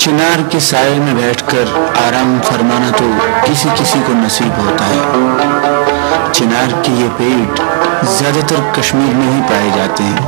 चिनार के साये में बैठकर आराम फरमाना तो किसी किसी को नसीब होता है। चिनार के ये पेड़ ज्यादातर कश्मीर में ही पाए जाते हैं,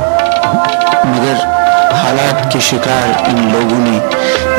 मगर हालात के शिकार इन लोगों ने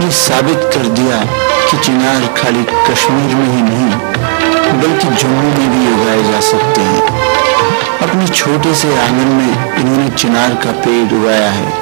ये साबित कर दिया कि चिनार खाली कश्मीर में ही नहीं बल्कि जम्मू में भी उगाए जा सकते हैं। अपने छोटे से आंगन में इन्होंने चिनार का पेड़ उगाया है।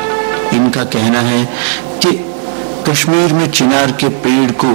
इनका कहना है कि कश्मीर में चिनार के पेड़ को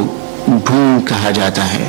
ढूंढ कहा जाता है।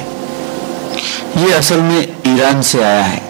ये असल में ईरान से आया है।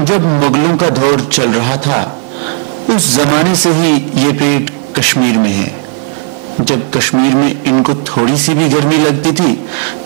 जब मुगलों का दौर चल रहा था उस जमाने से ही ये पेड़ कश्मीर में है। जब कश्मीर में इनको थोड़ी सी भी गर्मी लगती थी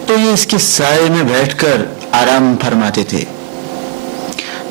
तो ये इसके साये में बैठकर आराम फरमाते थे,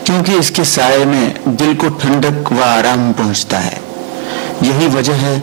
क्योंकि इसके साये में दिल को ठंडक व आराम पहुंचता है। यही वजह है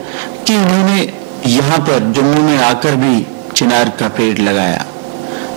कि इन्होंने यहाँ पर जम्मू में आकर भी चिनार का पेड़ लगाया,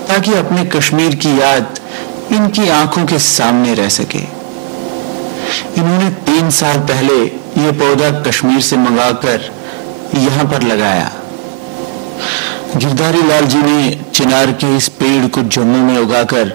ताकि अपने कश्मीर की याद इनकी आंखों के सामने रह सके। इन्होंने 3 साल पहले यह पौधा कश्मीर से मंगाकर यहाँ पर लगाया। गिरधारी लाल जी ने चिनार के इस पेड़ को जम्मू में उगाकर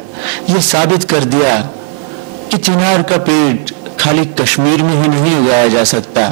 यह साबित कर दिया कि चिनार का पेड़ खाली कश्मीर में ही नहीं उगाया जा सकता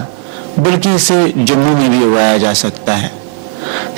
बल्कि इसे जम्मू में भी उगाया जा सकता है।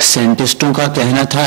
साइंटिस्टों का कहना था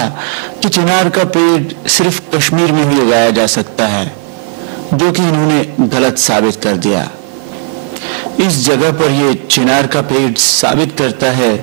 कि चिनार का पेड़ सिर्फ कश्मीर में ही उगाया जा सकता है, जो कि इन्होंने गलत साबित कर दिया। इस जगह पर यह चिनार का पेड़ साबित करता है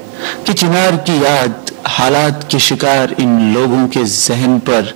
कि चिनार की याद हालात के शिकार इन लोगों के जहन पर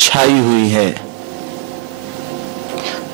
छाई हुई है।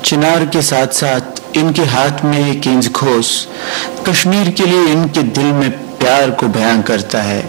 चिनार के साथ साथ इनके हाथ में एक इंचखोस कश्मीर के लिए इनके दिल में प्यार को बयां करता है।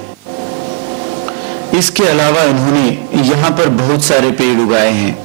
इसके अलावा इन्होंने यहाँ पर बहुत सारे पेड़ उगाए हैं,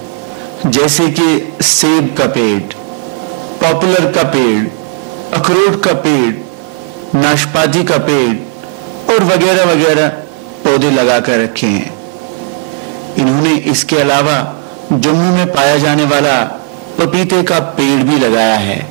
जैसे कि सेब का पेड़, पॉपुलर का पेड़, अखरोट का पेड़, नाशपाती का पेड़ और वगैरह वगैरह पौधे लगा कर रखे हैं। इन्होंने इसके अलावा जम्मू में पाया जाने वाला पपीते का पेड़ भी लगाया है।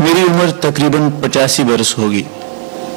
मेरी उम्र तकरीबन 85 वर्ष होगी।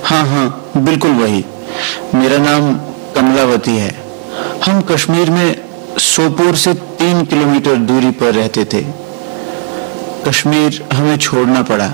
हाँ, बिल्कुल वही। मेरा नाम कमलावती है। हम कश्मीर में सोपोर से 3 किलोमीटर दूरी पर रहते थे। कश्मीर हमें छोड़ना पड़ा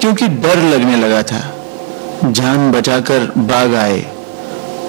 क्योंकि डर लगने लगा था। जान बचाकर भाग आए,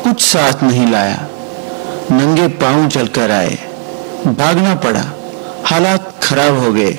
कुछ साथ नहीं लाया, नंगे पांव चलकर आए, भागना पड़ा, हालात खराब हो गए।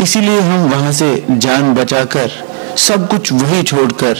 इसीलिए हम वहां से जान बचाकर सब कुछ वही छोड़कर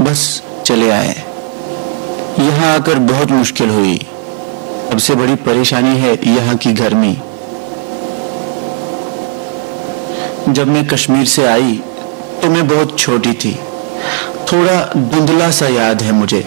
बस चले आए। यहाँ आकर बहुत मुश्किल हुई। सबसे बड़ी परेशानी है यहाँ की गर्मी। जब मैं कश्मीर से आई तो मैं बहुत छोटी थी। थोड़ा धुंधला सा याद है मुझे।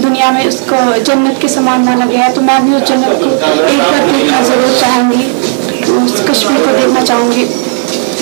दुनिया में उसको जन्नत के समान माना गया है, तो मैं भी उस जन्नत को एक बार देखना जरूर चाहूँगी। उस कश्मीर को देखना चाहूँगी।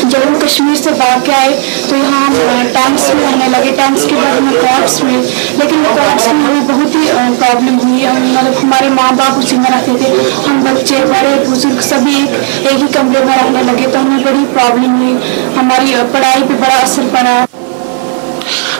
जब हम कश्मीर से भाग के आए तो यहाँ हम टैंक्स में रहने लगे। टैंक्स के बाद हमें क्वार्ट्स में, लेकिन क्वार्ट्स में हमें बहुत ही प्रॉब्लम हुई। मतलब हमारे माँ बाप उसी में रहते थे, हम बच्चे बड़े बुजुर्ग सभी एक ही कमरे में रहने लगे, तो हमें बड़ी प्रॉब्लम हुई। हमारी पढ़ाई पर बड़ा असर पड़ा।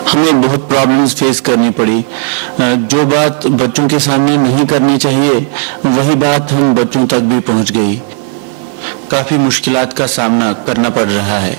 हमें बहुत प्रॉब्लम्स फेस करनी पड़ी। जो बात बच्चों के सामने नहीं करनी चाहिए वही बात हम बच्चों तक भी पहुंच गई। काफी मुश्किलात का सामना करना पड़ रहा है।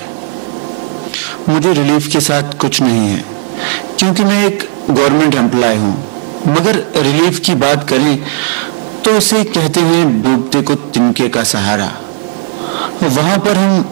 मुझे रिलीफ के साथ कुछ नहीं है क्योंकि मैं एक गवर्नमेंट एम्प्लॉय हूँ, मगर रिलीफ की बात करें तो इसे कहते हैं डूबते को तिनके का सहारा। वहां पर हम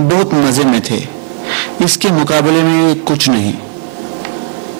बहुत मजे में थे। इसके मुकाबले में कुछ नहीं।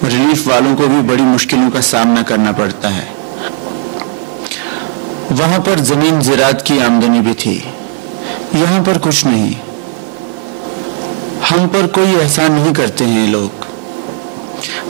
रिलीफ वालों को भी बड़ी मुश्किलों का सामना करना पड़ता है। वहां पर जमीन ज़राअत की आमदनी भी थी, यहाँ पर कुछ नहीं। हम पर कोई एहसान नहीं करते हैं लोग।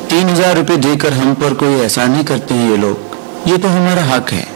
3,000 रुपये देकर हम पर कोई एहसान नहीं करते हैं ये लोग, ये तो हमारा हक है।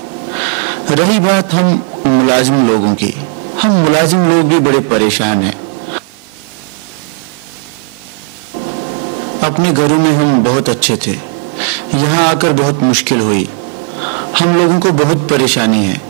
रही बात हम मुलाजिम लोगों की, हम मुलाजिम लोग भी बड़े परेशान हैं। अपने घरों में हम बहुत अच्छे थे, यहाँ आकर बहुत मुश्किल हुई। हम लोगों को बहुत परेशानी है।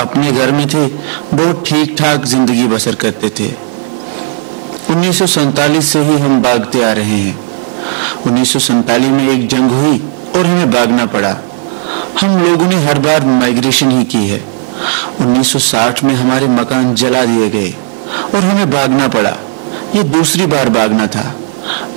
अपने घर में थे, बहुत ठीक ठाक जिंदगी बसर करते थे। 1947 से ही हम भागते आ रहे हैं। 1947 में एक जंग हुई और हमें भागना पड़ा। हम लोगों ने हर बार माइग्रेशन ही की है। 1960 में हमारे मकान जला दिए गए और हमें भागना पड़ा। ये दूसरी बार भागना था।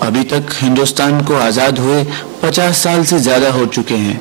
अभी तक हिंदुस्तान को आजाद हुए 50 साल से ज्यादा हो चुके हैं,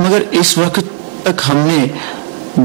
मगर इस वक्त तक हमने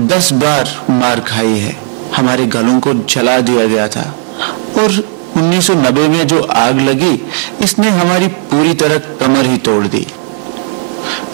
10 बार मार खाई है। हमारे गलों को जला दिया गया था और 1990 में जो आग लगी, इसने हमारी पूरी तरह कमर ही तोड़ दी।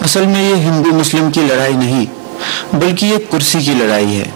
असल में ये हिंदू मुस्लिम की लड़ाई नहीं, बल्कि ये कुर्सी की लड़ाई है।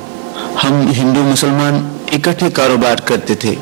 हम हिंदू मुसलमान इकट्ठे कारोबार करते थे,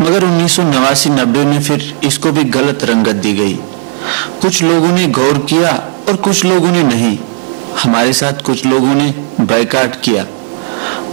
मगर 1989-90 में फिर इसको भी गलत रंगत दी गई। कुछ लोगों ने गौर किया और कुछ लोगों ने नहीं। हमारे साथ कुछ लोगों ने बायकॉट किया,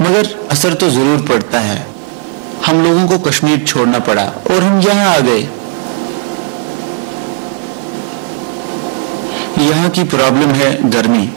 मगर असर तो जरूर पड़ता है। हम लोगों को कश्मीर छोड़ना पड़ा और हम यहाँ आ गए। यहाँ की प्रॉब्लम है गर्मी।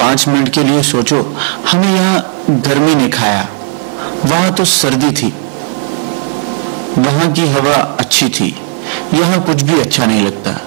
5 मिनट के लिए सोचो, हमें यहाँ गर्मी ने खाया। वहां तो सर्दी थी, वहां की हवा अच्छी थी, यहाँ कुछ भी अच्छा नहीं लगता।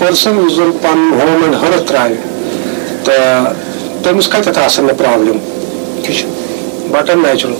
person who's on home and her try तमिस कत प्रॉब्लम बट नेचुरल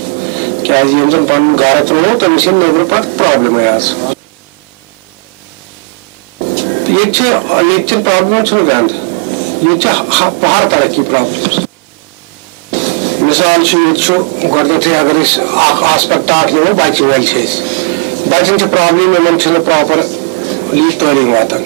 क्या यम पन गर त्रो तमिस नबर पे प्रॉब्लम आज ये प्रॉब्लम गंद ये पहाड़ तरक्की प्रॉब्लम मिसाल गोदे अगर आस्पेक्ट नो बच्चे वल बचन प्रॉब्लम इन प्रॉपर लीग तालीम वातान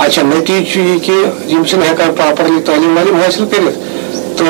अच्छा नतीज यह कि हेकान प्रॉपरली तालीम वालीम हासिल कर तो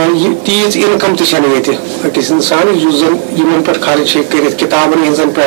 तीज इनकम तकिस इंसान इन पे खर्च कर किताबन हजन पे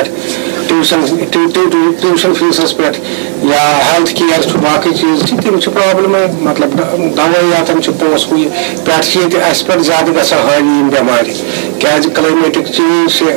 ट्यूशन फीसस पे या हेल्थ केयर बाकी चीज तम प्रॉब्लम मतलब दवायातन पोस हुई पे ज्यादा ग हावी बेमार क्या क्लाइमेटिक चेंज से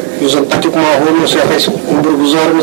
तक माहौल उम्र गुजारम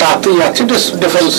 तथ डिफरेंस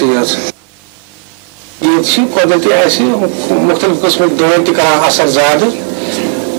ये कुदरती मुख्तलिफ किस्म दौर तक असर ज्यादा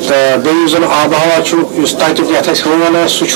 तो बेन आब हवा तक हवान सह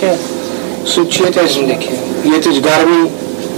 क्या सह गर्मी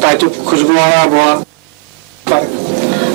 तक खुशगवार आब हवा।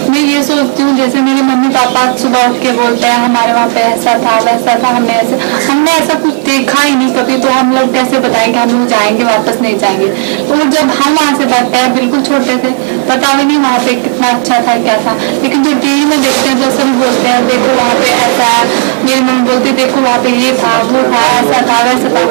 मैं ये सोचती हूँ जैसे मेरे मम्मी पापा सुबह उठ के बोलते हैं हमारे वहाँ पे ऐसा था वैसा था, हमने ऐसा कुछ देखा ही नहीं कभी, तो हम लोग कैसे बताएंगे हम लोग जाएंगे वापस नहीं जाएंगे। तो जब हम वहाँ से भागते हैं बिल्कुल छोटे थे, पता भी नहीं वहाँ पे कितना अच्छा था क्या था, लेकिन जो टीवी में देखते हैं जैसे भी बोलते हैं देखो वहाँ पे ऐसा है, मेरी मम्मी बोलती देखो वहाँ पे ये था वो था ऐसा था वैसा था,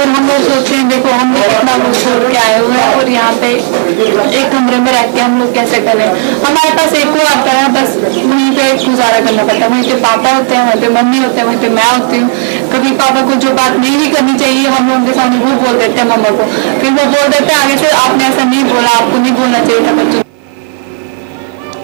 और हम लोग सोचते हैं देखो हमने कितना वो छोड़ के आए हुए हैं और यहाँ पे एक कमरे में रह के हम लोग कैसे करें। हमारे पास एक और आता है, बस वहीं पे गुजारा करना पड़ता है, वहीं पे पापा होते हैं वहीं पे मम्मी होते हैं वहीं पे मैं होती हूँ। कभी पापा को जो बात नहीं भी करनी चाहिए हम लोगों के सामने वो बोल देते हैं मम्मा को, फिर वो बोल देते हैं आगे से आपने ऐसा नहीं बोला, आपको नहीं बोलना चाहिए था बच्चों।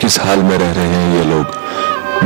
किस हाल में रह रहे हैं ये लोग,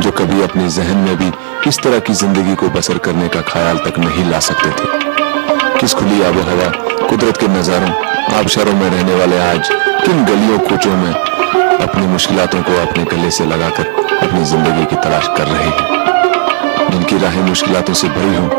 जो कभी अपने जहन में भी इस तरह की जिंदगी को बसर करने का ख्याल तक नहीं ला सकते थे। किस खुली आबो हवा, कुदरत के नज़ारों, आबशारों में रहने वाले आज किन गलियों कूचों में अपनी मुश्किलातों को अपने गले से लगाकर अपनी जिंदगी की तलाश कर रहे हैं। जिनकी राहें मुश्किलातों से भरी हों,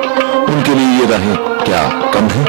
उनके लिए ये राहें क्या कम हैं?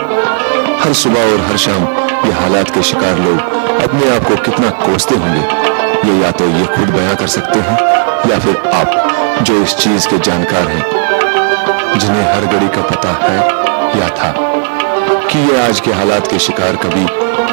हर सुबह और हर शाम ये हालात के शिकार लोग अपने आप को कितना कोसते होंगे, ये या तो ये खुद बयां कर सकते हैं या फिर आप जो इस चीज के जानकार हैं, जिन्हें हर घड़ी का पता है या था कि ये आज के हालात के शिकार कभी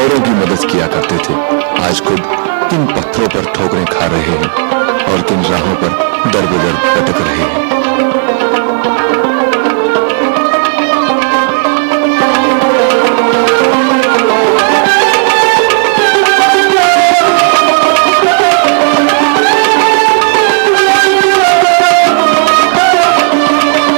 औरों की मदद किया करते थे, आज खुद किन पत्थरों पर ठोकरें खा रहे हैं और किन राहों पर दर बदर भटक रहे हैं।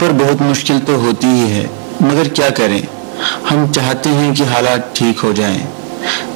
पर बहुत मुश्किल तो होती ही है, मगर क्या करें, हम चाहते हैं कि हालात ठीक हो जाएं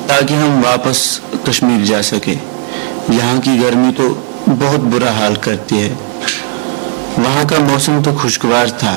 ताकि हम वापस कश्मीर जा सके। यहाँ की गर्मी तो बहुत बुरा हाल करती है। वहाँ का मौसम तो खुशगवार था,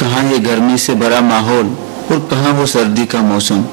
कहाँ ये गर्मी से भरा माहौल और कहाँ वो सर्दी का मौसम।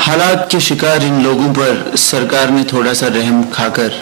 हालात के शिकार इन लोगों पर सरकार ने थोड़ा सा रहम खाकर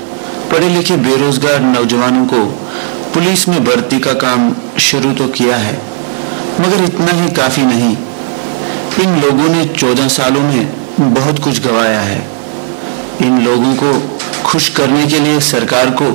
पढ़े लिखे बेरोजगार नौजवानों को पुलिस में भर्ती का काम शुरू तो किया है, मगर इतना ही काफी नहीं। इन लोगों ने 14 सालों में बहुत कुछ गंवाया है। इन लोगों को खुश करने के लिए सरकार को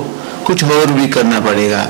कुछ और भी करना पड़ेगा,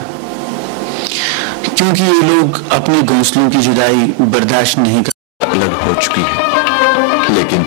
क्योंकि ये लोग अपने घोंसलों की जुदाई बर्दाश्त नहीं कर। अलग हो चुकी है, लेकिन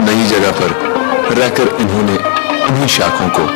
नई जगह पर रहकर इन्होंने उन्हीं शाखों को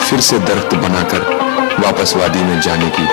फिर से दरख्त बनाकर वापस वादी में जाने की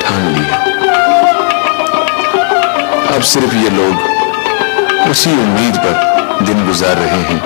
ठान ली है। अब सिर्फ ये लोग उसी उम्मीद पर दिन गुजार रहे हैं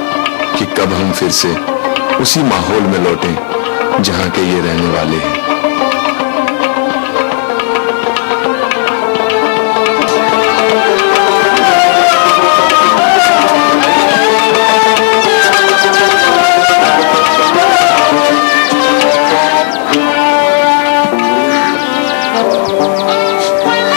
कि कब हम फिर से उसी माहौल में लौटें जहां के ये रहने वाले हैं।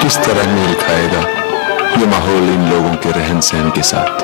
किस तरह मेल खाएगा ये माहौल इन लोगों के रहन सहन के साथ।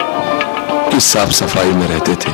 किस साफ सफाई में रहते थे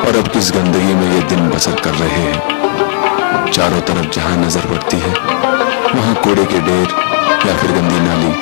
और अब किस गंदगी में ये दिन बसर कर रहे हैं। चारों तरफ जहां नजर पड़ती है वहां कूड़े के ढेर या फिर गंदी नाली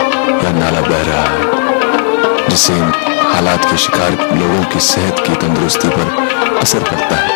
या नाला बह रहा है, जिससे इन हालात के शिकार लोगों की सेहत की तंदुरुस्ती पर असर पड़ता है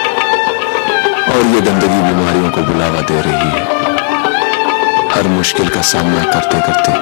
और ये गंदगी बीमारियों को बुलावा दे रही है। हर मुश्किल का सामना करते करते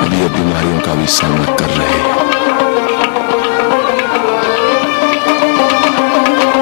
अब ये बीमारियों का भी सामना कर रहे हैं।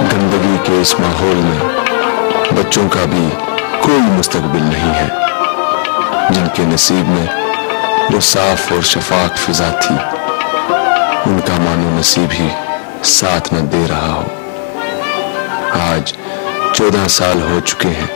गंदगी के इस माहौल में बच्चों का भी कोई मुस्तकबिल नहीं है। जिनके नसीब में वो साफ और शफाक फिजा थी, उनका मानो नसीब ही साथ न दे रहा हो। आज 14 साल हो चुके हैं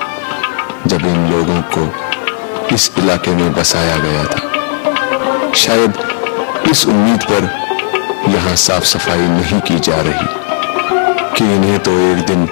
जब इन लोगों को इस इलाके में बसाया गया था। शायद इस उम्मीद पर यहाँ साफ सफाई नहीं की जा रही कि इन्हें तो एक दिन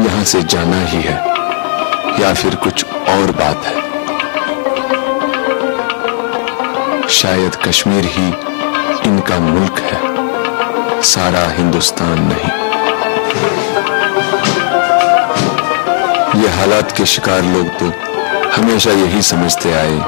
यहाँ से जाना ही है, या फिर कुछ और बात है। शायद कश्मीर ही इनका मुल्क है, सारा हिंदुस्तान नहीं। ये हालात के शिकार लोग तो हमेशा यही समझते आए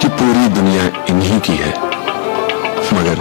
कि पूरी दुनिया इन्हीं की है, मगर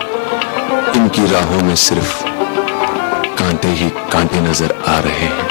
इनकी राहों में सिर्फ कांटे ही कांटे नजर आ रहे हैं।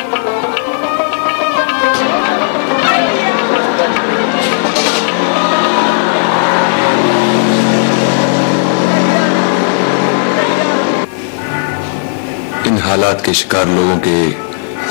इन हालात के शिकार लोगों के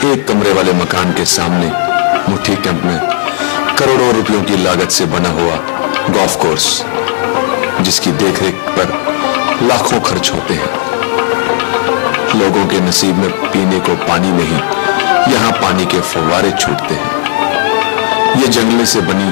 एक कमरे वाले मकान के सामने मुट्ठी कैंप में करोड़ों रुपयों की लागत से बना हुआ गोल्फ कोर्स, जिसकी देखरेख पर लाखों खर्च होते हैं। लोगों के नसीब में पीने को पानी नहीं, यहाँ पानी के फव्वारे छूटते हैं। ये जंगले से बनी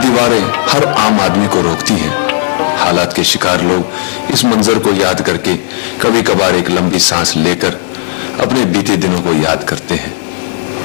दीवारें हर आम आदमी को रोकती हैं। हालात के शिकार लोग इस मंजर को याद करके कभी कभार एक लंबी सांस लेकर अपने बीते दिनों को याद करते हैं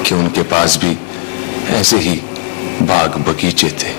कि उनके पास भी ऐसे ही बाग बगीचे थे।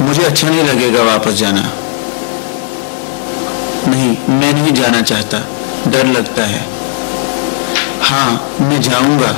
मुझे अच्छा नहीं लगेगा वापस जाना। नहीं, मैं नहीं जाना चाहता, डर लगता है। हाँ, मैं जाऊंगा।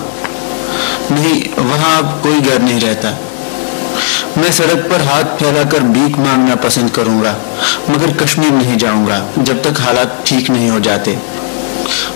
नहीं, वहां अब कोई घर नहीं रहता। मैं सड़क पर हाथ फैलाकर भीख मांगना पसंद करूंगा, मगर कश्मीर नहीं जाऊंगा जब तक हालात ठीक नहीं हो जाते।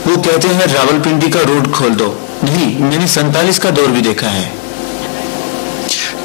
वो कहते हैं रावलपिंडी का रोड खोल दो। नहीं, मैंने 47 का दौर भी देखा है।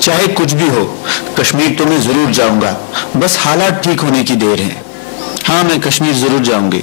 चाहे कुछ भी हो, कश्मीर तो मैं जरूर जाऊंगा, बस हालात ठीक होने की देर है। हाँ, मैं कश्मीर जरूर जाऊंगी।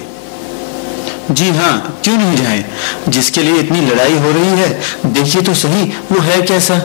जी हाँ, क्यों नहीं जाएं? जिसके लिए इतनी लड़ाई हो रही है, देखिए तो सही वो है कैसा।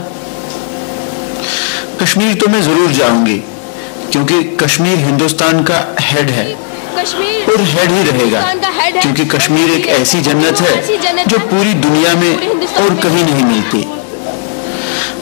कश्मीर तो मैं जरूर जाऊंगी, क्योंकि कश्मीर हिंदुस्तान का हेड है और हेड ही रहेगा, क्योंकि कश्मीर एक ऐसी जन्नत है जो पूरी दुनिया में और कहीं नहीं मिलती।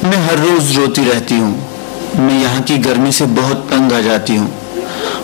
मैं हर रोज रोती रहती हूँ। मैं यहाँ की गर्मी से बहुत तंग आ जाती हूँ।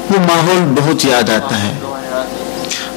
वो माहौल बहुत याद आता है।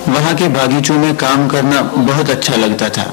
वहाँ के बागीचों में काम करना बहुत अच्छा लगता था।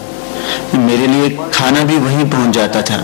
मेरे लिए खाना भी वहीं पहुँच जाता था।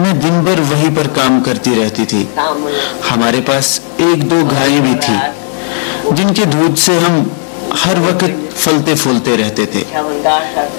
मैं दिन भर वहीं पर काम करती रहती थी। हमारे पास 1-2 गायें भी थी, जिनके दूध से हम हर वक्त फलते फूलते रहते थे।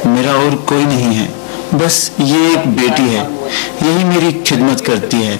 मेरा और कोई नहीं है, बस ये एक बेटी है, यही मेरी खिदमत करती है।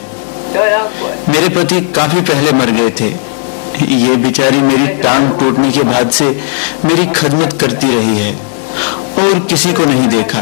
मेरे पति काफी पहले मर गए थे। ये बेचारी मेरी टांग टूटने के बाद से मेरी खिदमत करती रही है और किसी को नहीं देखा,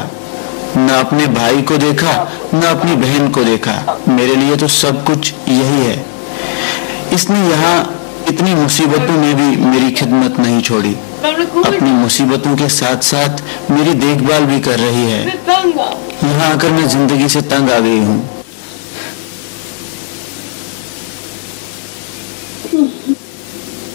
न अपने भाई को देखा, न अपनी बहन को देखा। मेरे लिए तो सब कुछ यही है। इसने यहाँ इतनी मुसीबतों में भी मेरी खिदमत नहीं छोड़ी। अपनी मुसीबतों के साथ साथ मेरी देखभाल भी कर रही है। यहाँ आकर मैं जिंदगी से तंग आ गई हूँ।